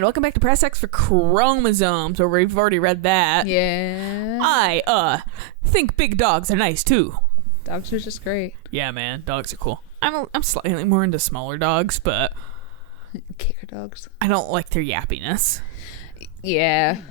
and welcome back to Press X for Chromosomes, where we've already read that. Yeah. I think big dogs are nice too. Dogs are just great. Yeah, man, dogs are cool. I'm slightly more into smaller dogs, but Kicker dogs. I don't like their yappiness. Yeah.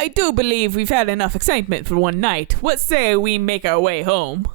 I do believe we've had enough excitement for one night. What say we make our way home?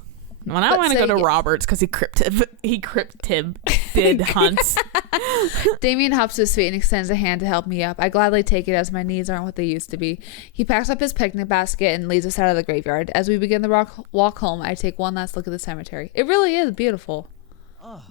Well, I want to go to Roberts because he cryptid hunts. Damien hops to his feet and extends a hand to help me up. I gladly take it as my knees aren't what they used to be. He packs up his picnic basket and leads us out of the graveyard. As we begin the walk home, I take one last look at the cemetery. It really is beautiful. Oh.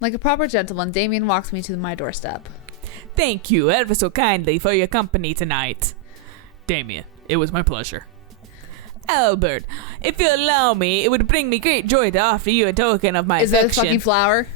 Like a proper gentleman, Damien walks me to my doorstep. Thank you ever so kindly for your company tonight. Damien, it was my pleasure. Albert, if you allow me, it would bring me great joy to offer you a token of my affection. Is it a fucking flower?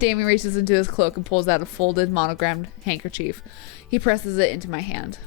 Damien reaches into his cloak and pulls out a folded, monogrammed handkerchief. He presses it into my hand.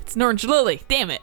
It's an orange lily. Damn it.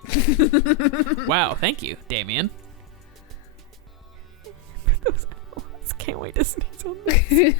Wow, thank you, Damien. Can't wait to sneeze on this.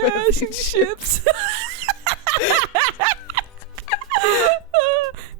Passing ships.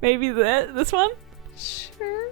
Maybe this one? Sure.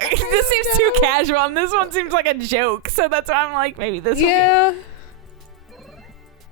This seems too casual, and this one seems like a joke, so that's why I'm like, maybe this one. Yeah.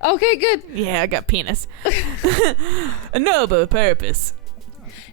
Okay, good. Yeah, I got penis. A noble purpose.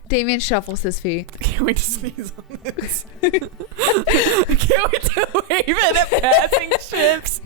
Damien shuffles his feet. Can't wait to sneeze on this. I can't wait to wave it at passing ships.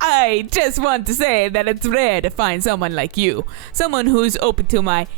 I just want to say that it's rare to find someone like you. Someone who's open to my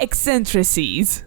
eccentricities.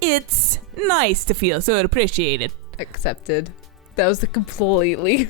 It's nice to feel so appreciated. Accepted. That was the completely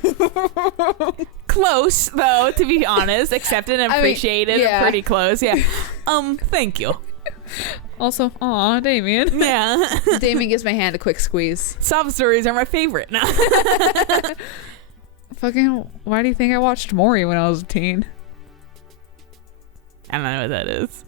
close, though, to be honest. Accepted and appreciated. Yeah. Pretty close, yeah. Thank you. Also, aw, Damien. Yeah. Damien gives my hand a quick squeeze. Sob stories are my favorite now. Fucking, why do you think I watched Maury when I was a teen? I don't know what that is.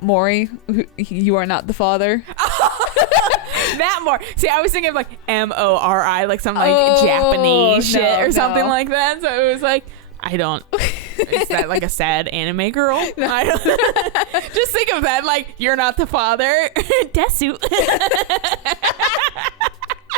Maury, you are not the father. That more. See, I was thinking of like Mori, like some like Japanese shit or something like that. So it was like, I don't. Is that like a sad anime girl? No. I don't. Just think of that. Like, you're not the father. Desu.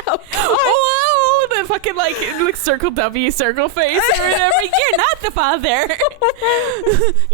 Whoa! The fucking like circle W circle face or whatever. You're not the father.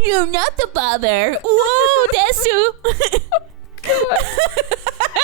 You're not the father. Whoa, Desu.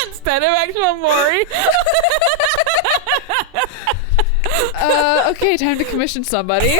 Instead of actual Mori. Okay, time to commission somebody.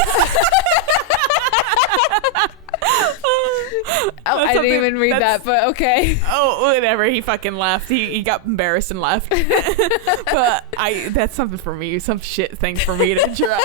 I didn't even read that, but okay. Oh, whatever. He fucking left. He got embarrassed and left. But that's something for me. Some shit thing for me to draw.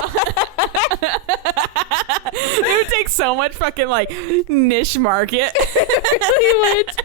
It would take so much fucking like niche market. It really would.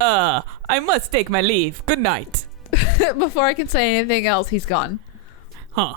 I must take my leave. Good night. Before I can say anything else, he's gone. Huh.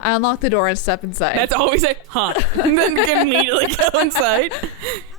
I unlock the door and step inside. That's always like, huh. And then immediately go inside.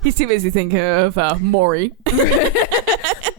He's too busy thinking of Maury.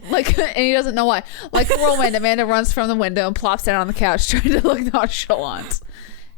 Like, and he doesn't know why. Like a whirlwind, Amanda runs from the window and plops down on the couch, trying to look nonchalant.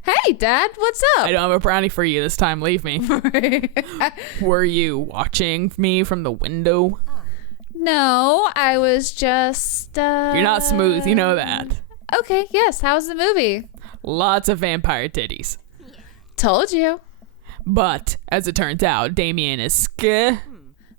Hey, Dad, what's up? I don't have a brownie for you this time. Leave me. Were you watching me from the window? No, I was just... You're not smooth, you know that. Okay, yes. How was the movie? Lots of vampire titties. Told you. But, as it turns out, Damien is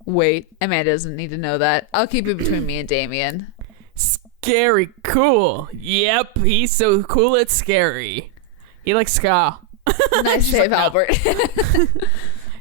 Wait, Amanda doesn't need to know that. I'll keep it between me and Damien. Scary cool. Yep, he's so cool it's scary. He likes ska. Nice save, like, Albert.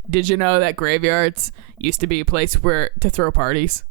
Did you know that graveyards used to be a place where to throw parties?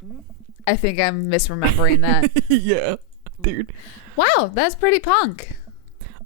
I think I'm misremembering that. Yeah, dude. Wow, that's pretty punk.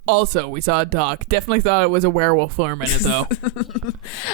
Also, we saw a dog. Definitely thought it was a werewolf for a minute, though.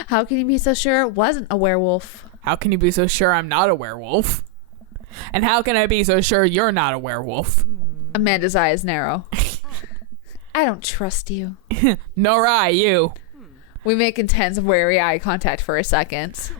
How can you be so sure it wasn't a werewolf? How can you be so sure I'm not a werewolf? And how can I be so sure you're not a werewolf? Amanda's eyes narrow. I don't trust you. Nor I, you. We make intense, wary eye contact for a second.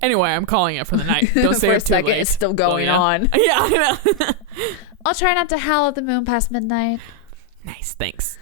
Anyway, I'm calling it for the night. Don't stay for up a too second, late. it's still going on. Yeah, I know. I'll try not to howl at the moon past midnight. Nice, thanks.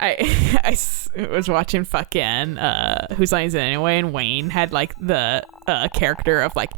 was watching fucking Whose Line Is It Anyway, and Wayne had like the character of like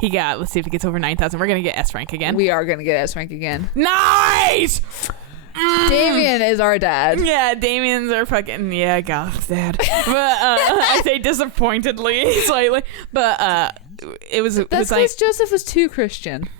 he got, let's see if he gets over 9,000. We're gonna get S rank again. We are gonna get S rank again. Nice. Damien is our dad. Yeah, Damien's our fucking God's dad. But I say disappointedly slightly, but it was That's like because Joseph was too Christian.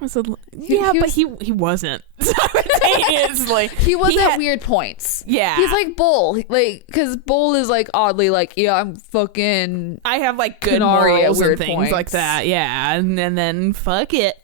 but he wasn't simultaneously. He was He at had- weird points. Yeah. He's like Bull, like because Bull is like oddly like I'm fucking. I have like good Kunari at morals and weird things points. like that. Yeah, and then fuck it.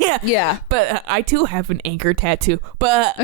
Yeah. Yeah. But I too have an anchor tattoo. But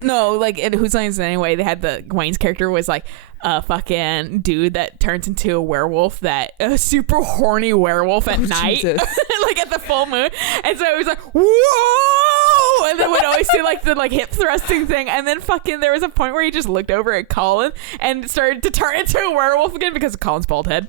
no, like in Whose Line Is It Anyway, they had Wayne's character was like a fucking dude that turns into a werewolf, a super horny werewolf at night, like at the full moon. And so it was like, whoa! And then would always do like the hip thrusting thing. And then fucking there was a point where he just looked over at Colin and started to turn into a werewolf again because of Colin's bald head.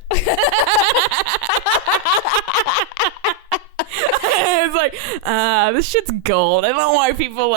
It's like, this shit's gold. I don't know why people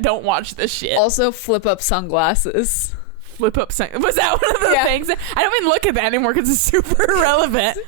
don't watch this shit. Also, flip up sunglasses. Flip up was that one of the things? I don't even look at that anymore because it's super irrelevant.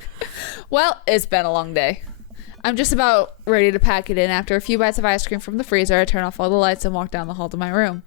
Well, it's been a long day. I'm just about ready to pack it in. After a few bites of ice cream from the freezer, I turn off all the lights and walk down the hall to my room.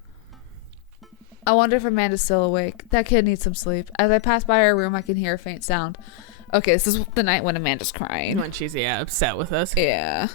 I wonder if Amanda's still awake. That kid needs some sleep. As I pass by her room, I can hear a faint sound. Okay, this is the night when Amanda's crying. When she's upset with us. Yeah.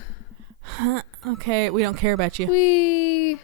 Okay, we don't care about you.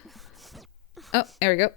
Oh, there we go.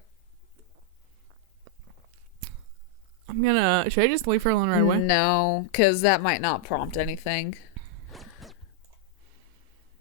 Should I just leave her alone right away? No, because that might not prompt anything.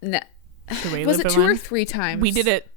No. Was it 2 or 3 times? We did it.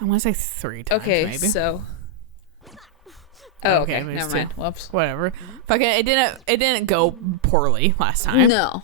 I want to say 3 times. Okay, maybe. so. Oh, okay. Never mind. Whoops. Whatever. Fucking, it didn't go poorly last time. No.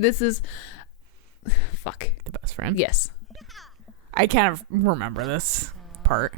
This is. Fuck. The best friend. Yes. I kind of remember this part.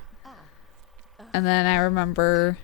And then I remember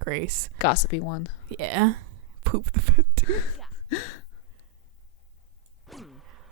Grace. Gossipy one. Yeah. Poop the bed too.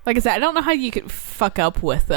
Like I said, I don't know how you could fuck up with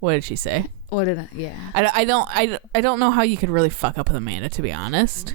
what did she say? What did I? Yeah. I don't know how you could really fuck up with Amanda, to be honest.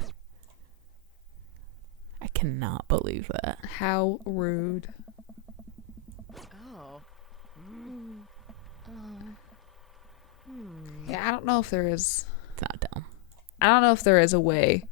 I cannot believe that. How rude. Yeah, I don't know if there is. It's not dumb. I don't know if there is a way.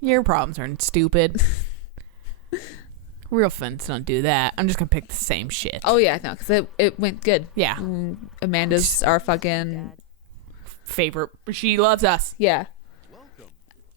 Your problems aren't stupid. Real friends don't do that. I'm just gonna pick the same shit. Oh yeah, no, because it went good. Yeah. Amanda's our fucking favorite. She loves us. Yeah.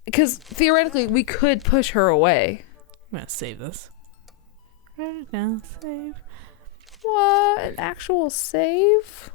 Because theoretically, we could push her away. I'm gonna save this. Right now, save. What? An actual save?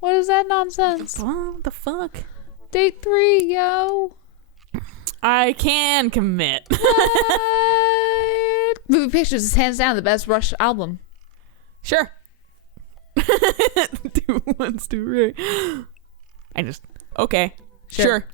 What is that nonsense? What the fuck? Date 3, yo. I can commit. What? Moving Pictures is hands down the best Rush album. Sure. 2 1 2 right. Okay. Sure.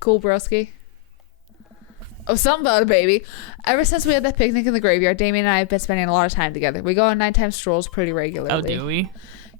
Cool, broski. Oh, something about a baby. Ever since we had that picnic in the graveyard, Damien and I have been spending a lot of time together. We go on nighttime strolls pretty regularly. Oh, do we?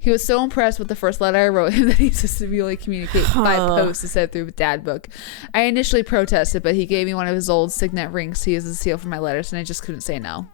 He was so impressed with the first letter I wrote him that he insisted we only communicate by post instead of through dad book. I initially protested, but he gave me one of his old signet rings to use as a seal for my letters, and I just couldn't say no.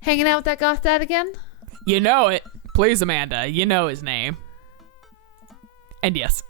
Hanging out with that goth dad again? You know it. Please, Amanda. You know his name. And yes.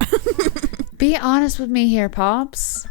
Be honest with me here, Pops.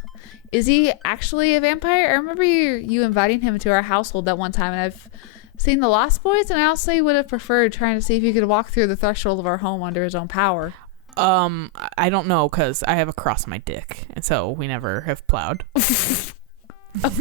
Is he actually a vampire? I remember you inviting him to our household that one time, and I've seen The Lost Boys, and I also would have preferred trying to see if he could walk through the threshold of our home under his own power. I don't know, because I have a cross on my dick, and so we never have plowed. Okay.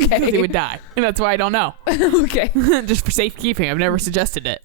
Because he would die, and that's why I don't know. Okay. Just for safekeeping, I've never suggested it.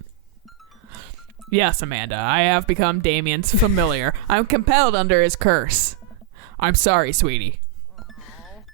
Yes, Amanda, I have become Damien's familiar. I'm compelled under his curse. I'm sorry, sweetie.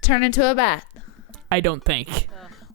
Turn into a bat. I don't think.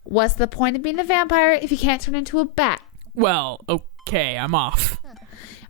What's the point of being a vampire if you can't turn into a bat? Well, okay, I'm off.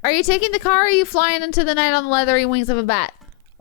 Are you taking the car or are you flying into the night on the leathery wings of a bat?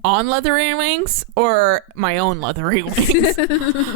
on leathery wings or my own leathery wings.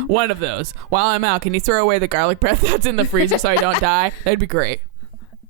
One of those. While I'm out, can you throw away the garlic breath that's in the freezer so I don't die? That'd be great.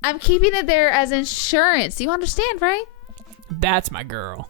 I'm keeping it there as insurance. You understand, right? That's my girl.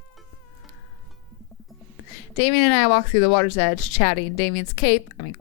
Damien and I walk through the water's edge, chatting. Damien's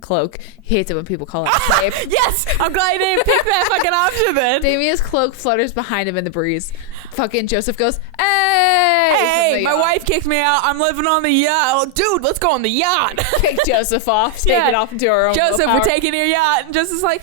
cloak. He hates it when people call it cape. Yes! I'm glad you didn't pick that fucking option then. Damien's cloak flutters behind him in the breeze. Fucking Joseph goes, hey! Hey, my wife kicked me out. I'm living on the yacht. Oh, dude, let's go on the yacht. Kick Joseph off. Take it off into our own Joseph, willpower. we're taking your yacht. And Joseph's like,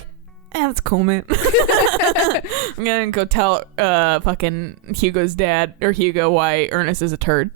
that's cool, man. I'm gonna go tell fucking Hugo's dad, or Hugo, why Ernest is a turd.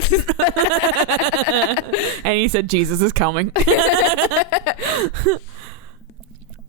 And he said Jesus is coming.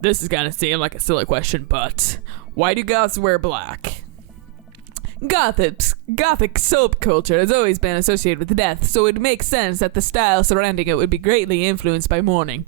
This is gonna seem like a silly question, but why do goths wear black? Gothic subculture has always been associated with death, so it makes sense that the style surrounding it would be greatly influenced by mourning.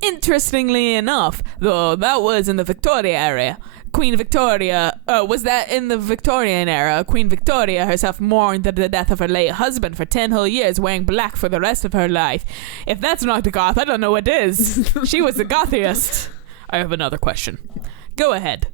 Interestingly enough, though, that was in the Victoria era. Queen Victoria, was that in the Victorian era? Queen Victoria herself mourned the death of her late husband for 10 whole years, wearing black for the rest of her life. If that's not a goth, I don't know what is. She was the gothiest. I have another question. Go ahead.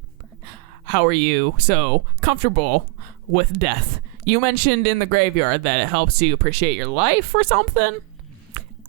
How are you so comfortable with death? You mentioned in the graveyard that it helps you appreciate your life or something?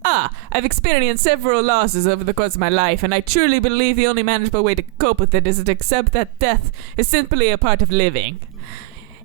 I've experienced several losses over the course of my life, and I truly believe the only manageable way to cope with it is to accept that death is simply a part of living.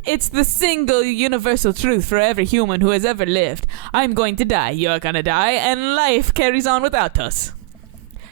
It's the single universal truth for every human who has ever lived. I'm going to die, you're gonna die, and life carries on without us.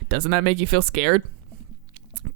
Doesn't that make you feel scared?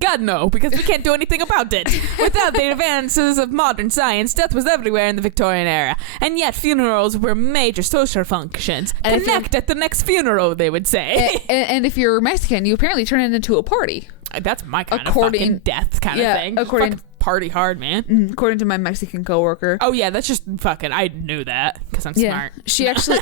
God, no, because we can't do anything about it. Without the advances of modern science, death was everywhere in the Victorian era, and yet funerals were major social functions. And Connect at the next funeral, they would say. And if you're Mexican, you apparently turn it into a party. That's my kind of fucking death kind of thing. According party hard, man. According to my Mexican coworker. Oh yeah, that's just fucking. I knew that because I'm smart. She actually,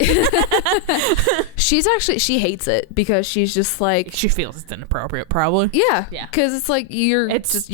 she hates it because she's just like, she feels it's inappropriate, probably. Yeah, because it's like you're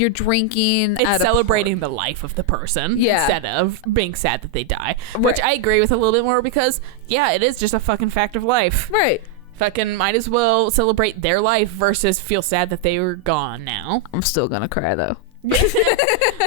drinking. It's celebrating the life of the person instead of being sad that they die, which I agree with a little bit more because it is just a fucking fact of life, right? Fucking might as well celebrate their life versus feel sad that they were gone now. I'm still gonna cry though.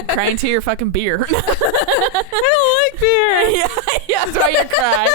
Crying to your fucking beer. I don't like beer. Yeah, that's why you cry.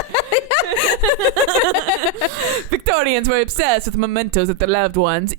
Victorians were obsessed with mementos of their loved ones,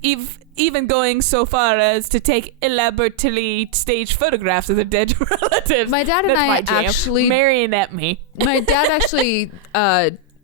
even going so far as to take elaborately staged photographs of their dead relatives. My dad and I actually marionette me. My dad actually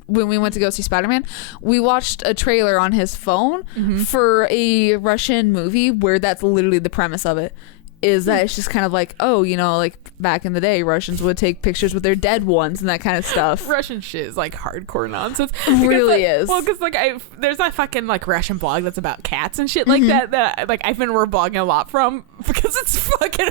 when we went to go see Spider-Man, we watched a trailer on his phone for a Russian movie where that's literally the premise of it. Is that it's just kind of like, oh, you know, like back in the day, Russians would take pictures with their dead ones and that kind of stuff. Russian shit is like hardcore nonsense. It really is. Well, because like there's that fucking like Russian blog that's about cats and shit like that like I've been reblogging a lot from because it's fucking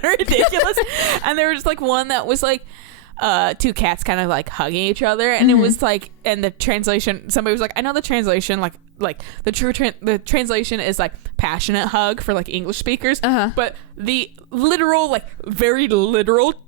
ridiculous. And there was just like one that was like two cats kind of like hugging each other, and it was like, and the translation, somebody was like, I know the translation, like the translation is like passionate hug for like English speakers, but the literal, like very literal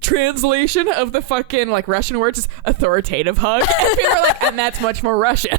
translation of the fucking like Russian words is authoritative hug. And people are like, and that's much more Russian.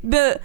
The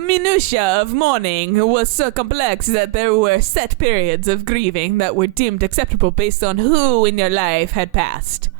minutia of mourning was so complex that there were set periods of grieving that were deemed acceptable based on who in your life had passed.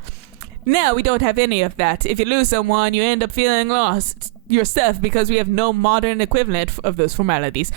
Now we don't have any of that. If you lose someone, you end up feeling lost yourself because we have no modern equivalent of those formalities.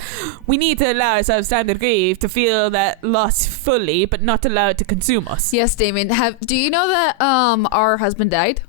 We need to allow ourselves time to grieve, to feel that loss fully, but not allow it to consume us. Yes, Damien. Do you know that our husband died?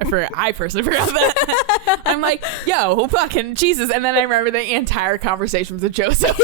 I personally forgot that. I'm like, yo, fucking Jesus. And then I remember the entire conversation with Joseph.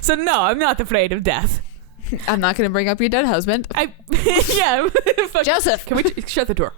So no, I'm not afraid of death. I'm not going to bring up your dead husband. Joseph, can we shut the door?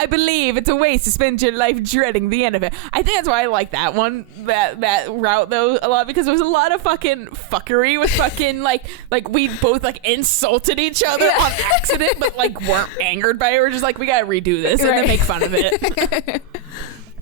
I believe it's a waste to spend your life dreading the end of it. I think that's why I like that one, that route though, a lot, because there was a lot of fucking fuckery with fucking like we both like insulted each other on accident, but like weren't angered by it. We're just like, we gotta redo this and then make fun of it.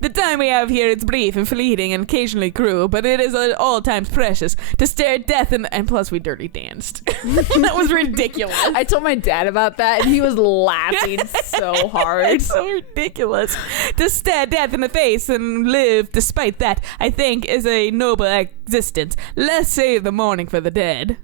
The time we have here is brief and fleeting and occasionally cruel, but it is at all times precious to stare at death and plus we dirty danced. That was ridiculous. I told my dad about that, and he was laughing so hard. It's so ridiculous. To stare death in the face and live despite that, I think, is a noble existence. Let's save the morning for the dead.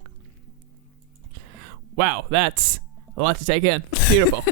Wow, that's a lot to take in. Beautiful.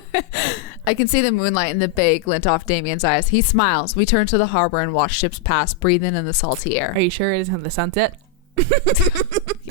I can see the moonlight and the bay glint off Damien's eyes. He smiles. We turn to the harbor and watch ships pass, breathing in the salty air. Are you sure it isn't the sunset?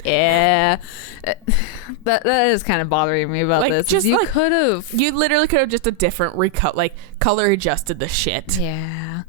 Yeah. That is kind of bothering me about this. Just you could have. You literally could have just a different color adjusted the shit. Yeah.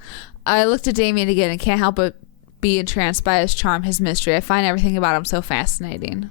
I looked at Damien again and can't help but be entranced by his charm, his mystery. I find everything about him so fascinating.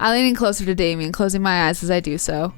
I lean in closer to Damien, closing my eyes as I do so.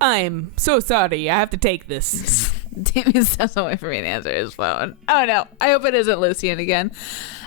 I'm so sorry. I have to take this. Damien steps away from me to answer his phone. Oh no. I hope it isn't Lucian again.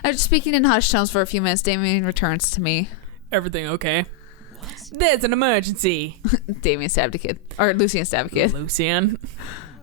After speaking in hushed tones for a few minutes, Damien returns to me. Everything okay? There's an emergency. Damien stabbed a kid. Or Lucian stabbed a kid. Lucian?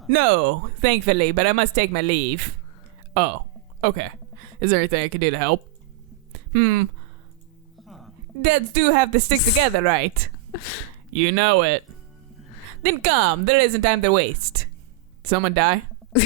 No, thankfully, but I must take my leave. Oh, okay. Is there anything I can do to help? Dads do have to stick together, right? You know it. Then come, there isn't time to waste. Someone die?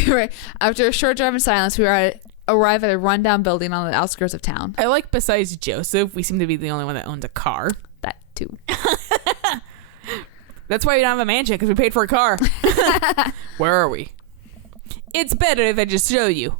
Right. After a short drive in silence, we arrive at a rundown building on the outskirts of town. I like besides Joseph, we seem to be the only one that owns a car. That too. That's why we don't have a mansion, because we paid for a car. Where are we? It's better if I just show you.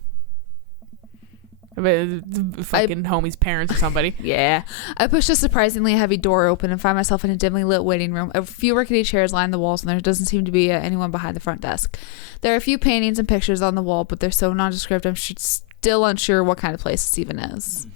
Fucking homie's parents or somebody. Yeah. I push a surprisingly heavy door open and find myself in a dimly lit waiting room. A few rickety chairs line the walls, and there doesn't seem to be anyone behind the front desk. There are a few paintings and pictures on the wall, but they're so nondescript I'm still unsure what kind of place this even is.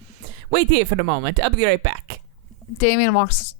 Wait here for a moment. I'll be right back. Damien walks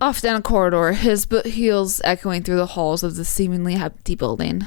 off down a corridor, his heels echoing through the halls of the seemingly empty building.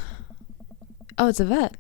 Oh, it's a vet.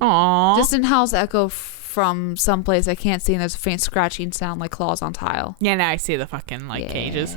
Aww. Distant howls echo from someplace I can't see, and there's a faint scratching sound like claws on tile. Yeah, now I see the fucking cages.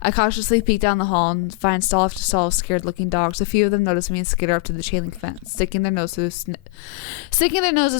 I cautiously peek down the hall and find stall after stall of scared-looking dogs. A few of them notice me and skitter up to the chain link fence, sticking their noses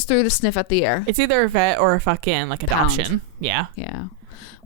through to sniff at the air. It's either a vet or a fucking adoption. Pound. Yeah. Yeah.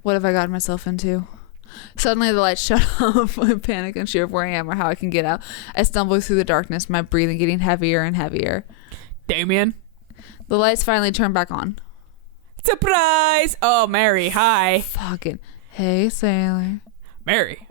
What have I gotten myself into? Suddenly the lights shut off. I panic, unsure of where I am or how I can get out. I stumble through the darkness, my breathing getting heavier and heavier. Damien? The lights finally turn back on. Surprise! Oh, Mary, hi. Fucking hey, sailor. Mary,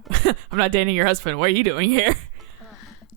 I'm not dating your husband. What are you doing here?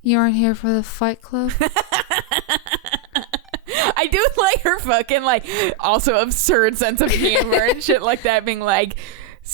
You aren't here for the fight club? I do like her fucking also absurd sense of humor and shit like that, being like,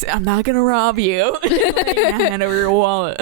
I'm not gonna rob you. Hand over your wallet.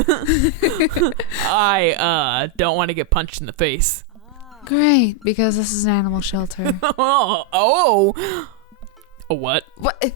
I don't want to get punched in the face. Great, because this is an animal shelter. Oh, what? What?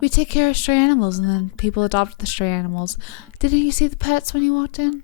We take care of stray animals, and then people adopt the stray animals. Didn't you see the pets when you walked in?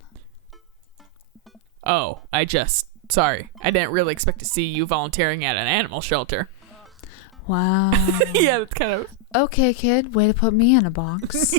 Oh, sorry. I didn't really expect to see you volunteering at an animal shelter. Wow. Yeah, that's kind of... Okay, kid, way to put me in a box.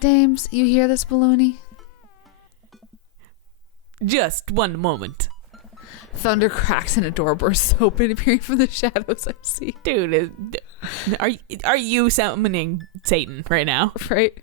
Dames, you hear this, Balloony? Just one moment. Thunder cracks and a door bursts open, appearing from the shadows I see. Dude, are you summoning Satan right now? Right?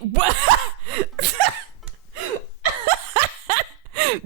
What?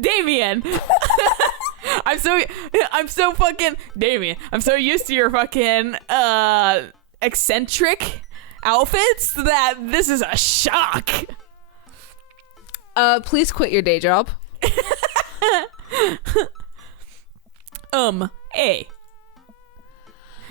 Damien! I'm so fucking Damien. I'm so used to your fucking eccentric outfits that this is a shock. Please quit your day job. Hey.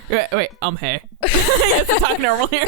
Wait, hey. I have to talk normal here.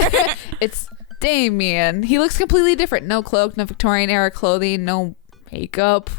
It's Damien. He looks completely different. No cloak, no Victorian era clothing, no makeup.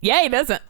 Yeah, he doesn't.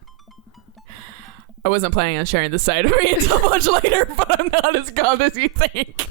I wasn't planning on sharing this side of me until much later, but I'm not as goth as you think.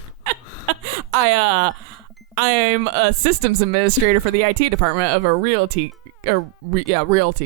I'm a systems administrator for the IT department of a realty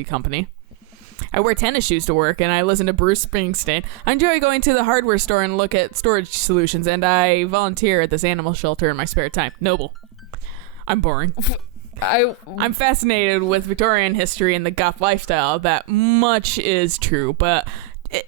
company. I wear tennis shoes to work, and I listen to Bruce Springsteen. I enjoy going to the hardware store and look at storage solutions, and I volunteer at this animal shelter in my spare time. Noble. I'm boring. I'm fascinated with Victorian history and the goth lifestyle. That much is true, but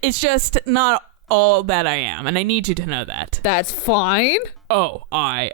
it's just not all that I am, and I need you to know that. That's fine. Oh, I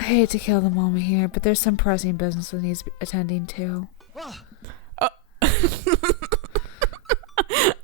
hate to kill the moment here, but there's some pressing business that needs attending to.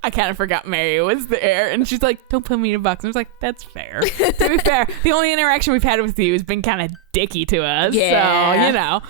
I kind of forgot Mary was there, and she's like, don't put me in a box. And I was like, that's fair. To be fair, the only interaction we've had with you has been kind of dicky to us. Yeah. So,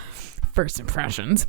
first impressions.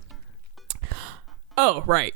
Oh, right.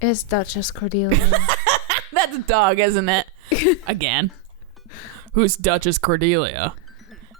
It's Duchess Cordelia. That's a dog, isn't it? Again. Who's Duchess Cordelia?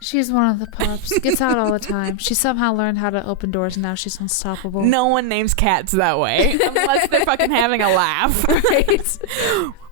She's one of the pups. Gets out all the time. She somehow learned how to open doors, and now she's unstoppable. No one names cats that way. Unless they're fucking having a laugh. Right?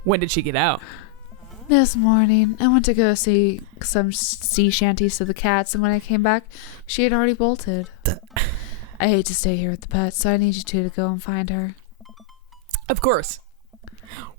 When did she get out? This morning. I went to go see some sea shanties to the cats, and when I came back, she had already bolted. I hate to stay here with the pets, so I need you two to go and find her. Of course.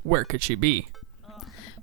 Where could she be?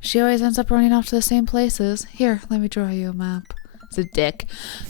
She always ends up running off to the same places. Here, let me draw you a map. It's a dick.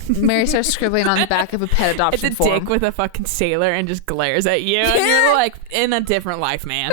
Mary starts scribbling on the back of a pet adoption form. It's a dick with a fucking sailor and just glares at you. And you're like, in a different life, man.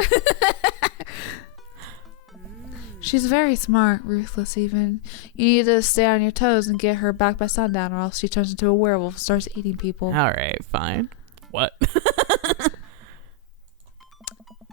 She's very smart, ruthless even. You need to stay on your toes and get her back by sundown, or else she turns into a werewolf and starts eating people. All right, fine. What?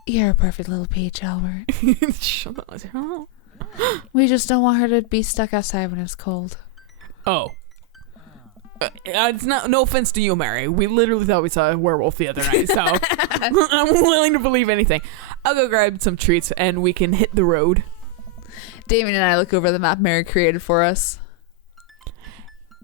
You're a perfect little peach, Albert. Shut up. We just don't want her to be stuck outside when it's cold. Oh. It's no offense to you, Mary. We literally thought we saw a werewolf the other night, so I'm willing to believe anything. I'll go grab some treats and we can hit the road. Damien and I look over the map Mary created for us.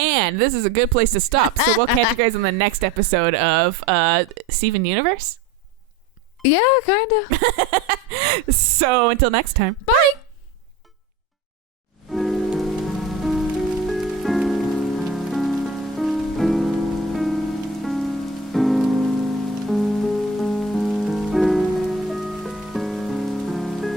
And this is a good place to stop. So we'll catch you guys on the next episode of Steven Universe. Yeah, kind of. So until next time. Bye.